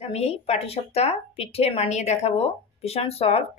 আমি পাটিসাপটা পিঠে বানিয়ে দেখাবো। ভীষণ সফট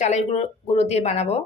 চালের গুঁড়ো দিয়ে বানাবো।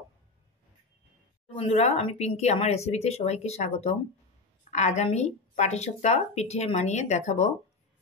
বন্ধুরা, আমি পিঙ্কি, আমার রেসিপিতে সবাইকে স্বাগতম। আজ আমি পাটিসাপটা পিঠে বানিয়ে দেখাবো।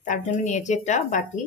তার জন্য নিয়েছি একটা বাটি।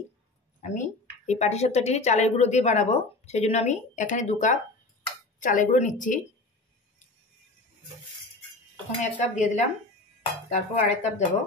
আমি এই পাটিসাপটাটি চালের গুঁড়ো দিয়ে বানাবো, সেই জন্য আমি এখানে 2 কাপ চালের গুঁড়ো নিচ্ছি। প্রথমে 1 কাপ দিয়ে দিলাম, তারপর আরেক কাপ দেবো।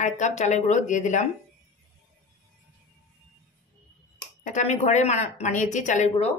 আরেক কাপ চালের গুঁড়ো দিয়ে দিলাম। এটা আমি ঘরে বানিয়েছি চালের গুঁড়ো।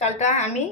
চালটা আমি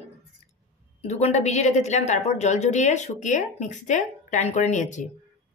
2 ঘন্টা ভিজিয়ে রেখেছিলাম, তারপর জল ঝরিয়ে শুকিয়ে মিক্সিতে গ্রাইন্ড করে নিয়েছি।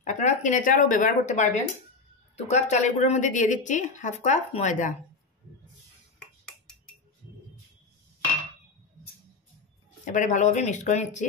আপনারা কিনে চালও ব্যবহার করতে পারবেন। 2 কাপ চালের গুঁড়োর মধ্যে দিয়ে দিচ্ছি হাফ কাপ ময়দা। এবারে ভালোভাবে মিক্স করে নিচ্ছি।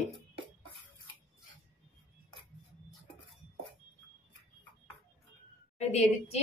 দিয়ে দিচ্ছি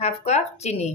হাফ কাপ চিনি।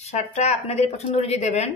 স্বাদটা আপনাদের পছন্দ অনুযায়ী দেবেন।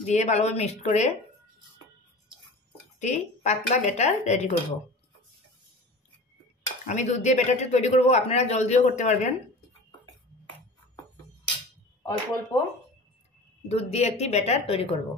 দিয়ে ভালোভাবে মিক্স করে একটি পাতলা ব্যাটার রেডি করব। আমি দুধ দিয়ে ব্যাটারটি তৈরি করব, আপনারা জল দিয়েও করতে পারবেন। অল্প অল্প দুধ দিয়ে একটি ব্যাটার তৈরি করব।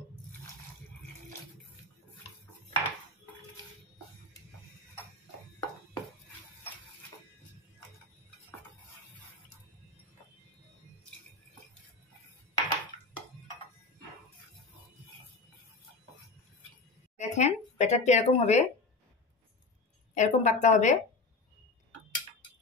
দেখেন ব্যাটারটি এরকম হবে, এরকম পাতলা হবে।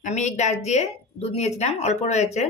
আমি এই গ্লাস দিয়ে দুধ নিয়েছিলাম, অল্প রয়েছে,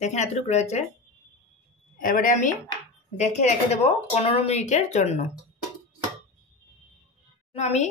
দেখেন এতটুকু রয়েছে। এবারে আমি রেখে দেব 15 মিনিটের জন্য। আমি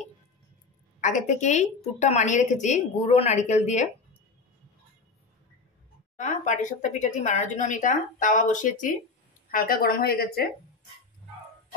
আগে থেকেই পুরটা বানিয়ে রেখেছি গুড় ও নারকেল দিয়ে। পাটিসাপটা পিঠাটি বানানোর জন্য আমি এটা তাওয়া বসিয়েছি, হালকা গরম হয়ে গেছে।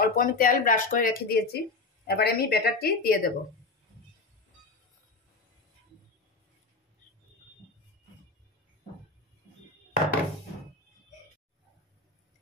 অল্প আমি তেল ব্রাশ করে রেখে দিয়েছি। এবারে আমি ব্যাটারটি দিয়ে দেব।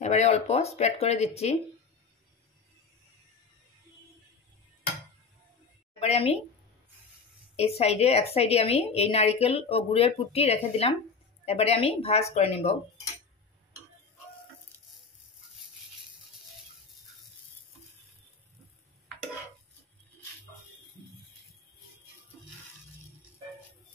এবারে অল্প স্প্রেড করে দিচ্ছি। এবারে আমি এই সাইডে এক সাইডে আমি এই নারকেল ও গুড়ের পুরটি রেখে দিলাম। এবারে আমি ভাঁজ করে নেব।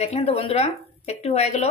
দেখলেন তো বন্ধুরা, একটু হয়ে গেল।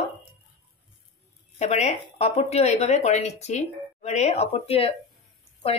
এবারে অপরটিও এইভাবে করে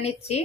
নিচ্ছি।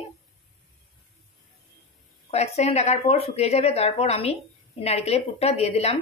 কয়েক সেকেন্ড রাখার পর শুকিয়ে যাবে। তারপর আমি নারকেলের পুরটা দিয়ে দিলাম।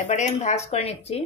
এবারে আমি ভাঁজ করে নিচ্ছি।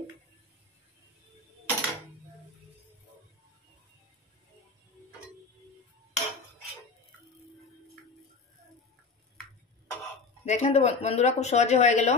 দেখলেন তো বন্ধুরা, খুব সহজে হয়ে গেল,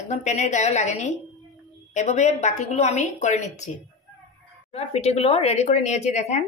একদম প্যানের গায়েও লাগেনি। এভাবে বাকিগুলো আমি করে নিচ্ছি। পিঠেগুলো রেডি করে নিয়েছি। দেখেন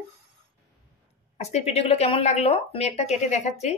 আজকের পিঠেগুলো কেমন লাগলো, আমি একটা কেটে দেখাচ্ছি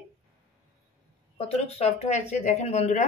কতটুকু সফট হয়েছে। দেখেন বন্ধুরা,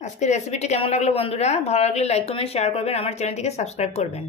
আজকের রেসিপিটি কেমন লাগলো বন্ধুরা? ভালো লাগলে লাইক কমেন্ট শেয়ার করবেন, আমার চ্যানেলটিকে সাবস্ক্রাইব করবেন।